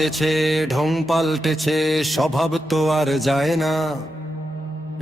পাল্টেছে ঢং পাল্টেছে, স্বভাব তো আর যায় না।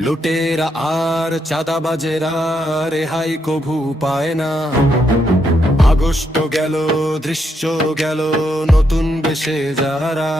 লুটেরা আর চাঁদাবাজেরা রেহাই কভু পায় না। আগস্ট গেল, দৃশ্য গেল, নতুন বেশে যারা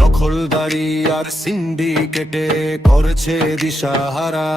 দখলদারি আর সিন্ডিকেটে করছে দিশাহারা।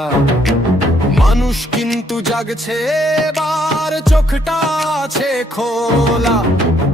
মানুষ কিন্তু জাগছে এবার, চোখটা আছে খোলা।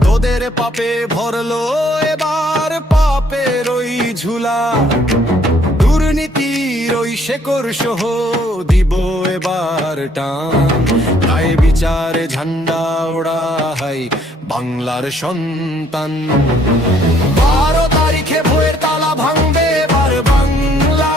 তোদের পাপে ভরলো এবার পাপের ওই ঝুলা। দুর্নীতির ওই শেকড় সহ দিব এবার টান। তাই বিচারে ঝান্ডা ওড়াই বাংলার সন্তান। 12 তারিখে ভোরের তালা ভাঙবে এবার বাংলা।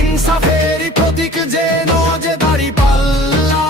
ইনসাফের প্রতীক যে নজে দাঁড়িপাল্লা।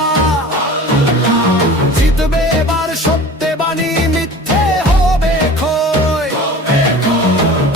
জিতবে এবার সত্যে বাণী, মিথ্যে হবে ক্ষয়।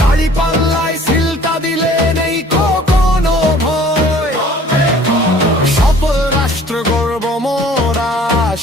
দাঁড়িপাল্লায় সিলটা দিলে নেই কোনো ভয়। সফল রাষ্ট্র গর্ব মোরা,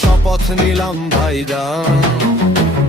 শপথ নিলাম ভাইজান।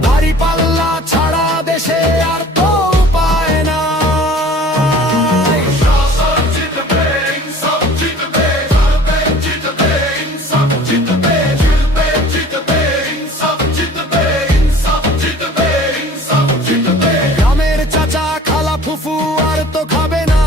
দাঁড়িপাল্লা ছাড়া দেশে আর তো উপায় নাই। শাসন জিতবে, ইনসাফ জিতবে, জিতবে, জিতবে, ইনসাফ জিতবে, জিতবে, জিতবে, ইনসাফ জিতবে, ইনসাফ জিতবে, ইনসাফ জিতবে। গ্রামের চাচা খালা ফুফু আর তো খাবে না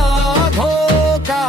ধোকা।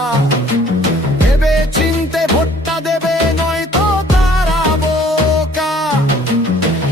ভেবে চিনতে ভোটটা দেবে, নয়তো তারা বোকা।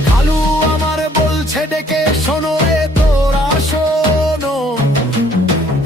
খালু আমার বলছে ডেকে, শোনো রে তোরা শোনো।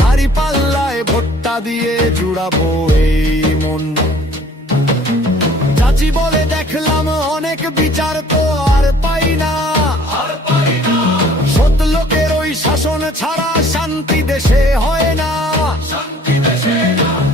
দাঁড়িপাল্লায় ভোটটা দিয়ে জুড়াবো এই মন। চাচি বলে দেখলাম অনেক বিচার তো আর পাই না। সৎ লোকের ওই শাসন ছাড়া শান্তি দেশে হয় না।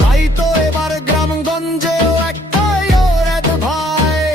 তাই তো এবার গ্রামগঞ্জেও একটাই ওরাদ ভাই।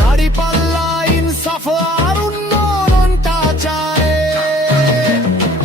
দাঁড়িপাল্লা ইনসাফ আর উন্নয়নটা চায়।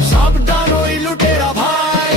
সাবধান ওই লুটেরা ভাই,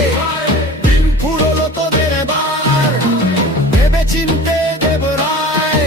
দিন ফুরলো তোদের এবার। ভেবে চিনতে দেব রায়,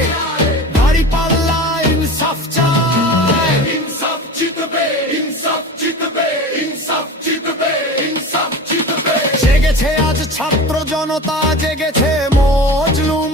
দাঁড়িপাল্লা ইনসাফ চায়। ইনসাফ জিতবে, ইনসাফ জিতবে, ইনসাফ জিতবে, ইনসাফ জিতবে। জেগেছে আজ ছাত্র জনতা, জেগেছে মজলুম।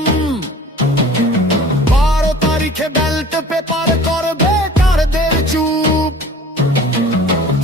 12 তারিখে ব্যালট পেপার করবে কারদের চুপ।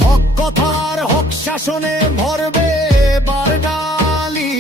হক কথার হক শাসনে ভরবে এবার ডালি।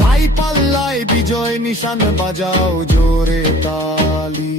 দাঁড়িপাল্লায় বিজয় নিশান বাজাও জোরে তালি।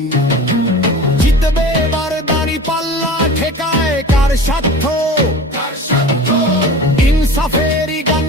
জিতবে এবার দাঁড়িপাল্লা, ঠেকায় কার স্বার্থ। ইনসাফেরই গান